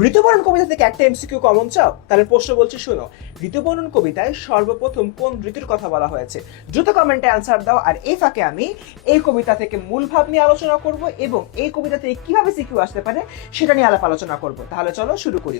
ঋতুবরণ কবিতা থেকে একটা MCQ common চাও? তাহলে প্রশ্ন বলছি শোনো। ঋতুবরণ কবিতায় সর্বপ্রথম কোন ঋতুর কথা বলা হয়েছে? দ্রুত কমেন্টে অ্যান্সার দাও। আর এই ফাঁকে আমি এই কবিতা থেকে মূল ভাব নিয়ে আলোচনা করব এবং এই কবিতা থেকে কিভাবে সিকিউ আসতে পারে সেটা নিয়ে আলাপ আলোচনা করব। তাহলে চলো শুরু করি।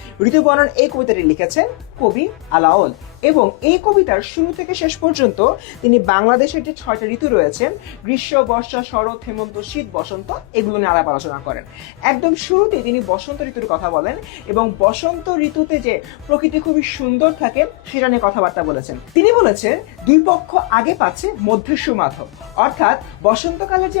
ঋতুবরণ এই কবিতাটি লিখেছেন কবি আলাওল এবং এই কবিতার শুরু থেকে শেষ পর্যন্ত তিনি বাংলাদেশের যে 6টা ঋতু রয়েছে, গ্রীষ্ম, বর্ষা, শরৎ, হেমন্ত, শীত, বসন্ত, এগুলো নিয়ে আলাপ আলোচনা করেন। একদম শুরুতে তিনি বসন্ত ঋতুর কথা বলেন এবং বসন্ত ঋতুতে যে প্রকৃতি খুবই সুন্দর থাকে সেটা নিয়ে কথাবার্তা বলেছেন। তিনি বলেছেন দুই পক্ষ আগে পাচ্ছে মধ্যে সুমাধব, অর্থাৎ বসন্তকালের যে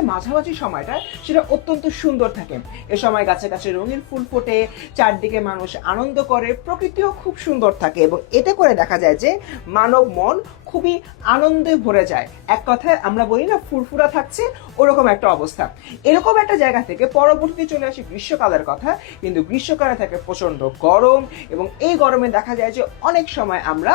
মাঝামাঝি সময়টা সেটা অত্যন্ত সুন্দর থাকে। এ সময় গাছে গাছে রঙিন ফুল ফোটে, চারদিকে মানুষ আনন্দ করে, প্রকৃতিও খুব সুন্দর থাকে এবং এতে করে দেখা যায় যে মানব মন খুবই আনন্দে ভরে যায়। এক কথায় আমরা বলি না ফুরফুরা থাকছে, ওরকম একটা অবস্থা। এরকম একটা জায়গা থেকে পরবর্তীতে চলে আসে গ্রীষ্মকালের কথা, কিন্তু গ্রীষ্মকালে থাকে প্রচন্ড গরম এবং এই গরমে দেখা যায় যে অনেক সময় আমরা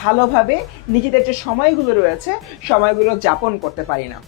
ভালোভাবে নিজেদের যে সময়গুলো রয়েছে সময়গুলো যাপন করতে পারি না।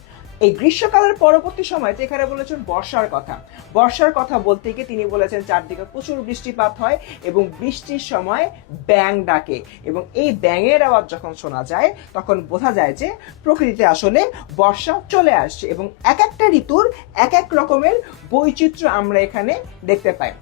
এই গ্রীষ্মকালের পরবর্তী সময়তে এখানে বলেছেন বর্ষার কথা। বর্ষার কথা বলতে গিয়ে তিনি বলেছেন চারদিকে প্রচুর বৃষ্টিপাত হয় এবং বৃষ্টির সময় ব্যাঙ ডাকে এবং এই ব্যাঙের আওয়াজ যখন শোনা যায় তখন বোঝা যায় যে প্রকৃতিতে আসলে বর্ষা চলে আসছে এবং এক একটা ঋতুর এক এক রকমের বৈচিত্র্য আমরা এখানে দেখতে পাই।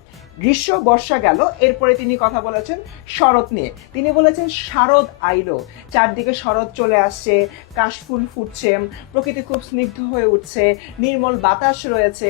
গ্রীষ্ম বর্ষা গেল, এরপরে তিনি কথা বলেছেন শরৎ নিয়ে। তিনি বলেছেন শারদ আইলো, চারদিকে শরৎ চলে আসছে, কাশফুল ফুটছে, প্রকৃতি খুব স্নিগ্ধ হয়ে উঠছে, নির্মল বাতাস রয়েছে,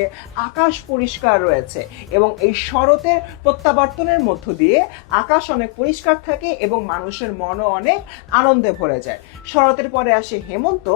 আকাশ পরিষ্কার রয়েছে এবং এই শরতের প্রত্যাবর্তনের মধ্য দিয়ে আকাশ অনেক পরিষ্কার থাকে এবং মানুষের মনও অনেক আনন্দে ভরে যায়। শরতের পরে আসে হেমন্ত।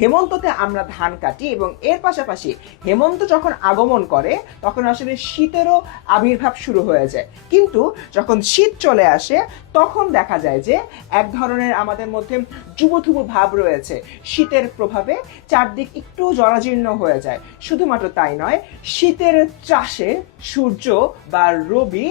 হেমন্ততে আমরা ধান কাটি এবং এর পাশাপাশি হেমন্ত যখন আগমন করে তখন আসলে শীতেরও আবির্ভাব শুরু হয়ে যায়। কিন্তু যখন শীত চলে আসে তখন দেখা যায় যে এক ধরনের আমাদের মধ্যে যুবথুবু ভাব রয়েছে। শীতের প্রভাবে চারদিক একটু জরাজীর্ণ হয়ে যায়। শুধুমাত্র তাই নয়, শীতের ত্রাসে সূর্য বা রবি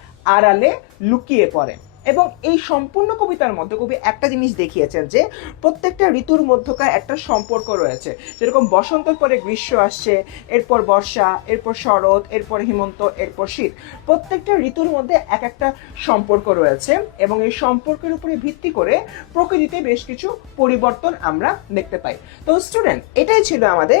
আড়ালে লুকিয়ে পড়ে এবং এই সম্পূর্ণ কবিতার মধ্যে কবি একটা জিনিস দেখিয়েছেন যে প্রত্যেকটা ঋতুর মধ্যকার একটা সম্পর্ক রয়েছে। যেরকম বসন্তের পরে গ্রীষ্ম আসছে, এরপর বর্ষা, এরপর শরৎ, এরপর হেমন্ত, এরপর শীত। প্রত্যেকটা ঋতুর মধ্যে এক একটা সম্পর্ক রয়েছে এবং এই সম্পর্কের উপরে ভিত্তি করে প্রকৃতিতে বেশ কিছু পরিবর্তন আমরা দেখতে পাই। তো স্টুডেন্ট, এটাই ছিল আমাদের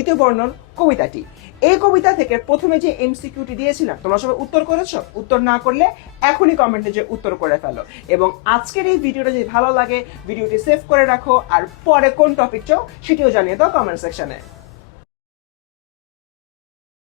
ঋতুবর্ণন কবিতাটি। এই কবিতা থেকে প্রথমে যে এমসিকিউটি দিয়েছিলাম তোমরা সবাই উত্তর করেছো? উত্তর না করলে এখনই কমেন্টে যে উত্তর করে ফেলো এবং আজকের এই ভিডিওটা যদি ভালো লাগে ভিডিওটি সেভ করে রাখো আর পরে কোন টপিক চাও সেটিও জানিয়ে দাও কমেন্ট সেকশনে।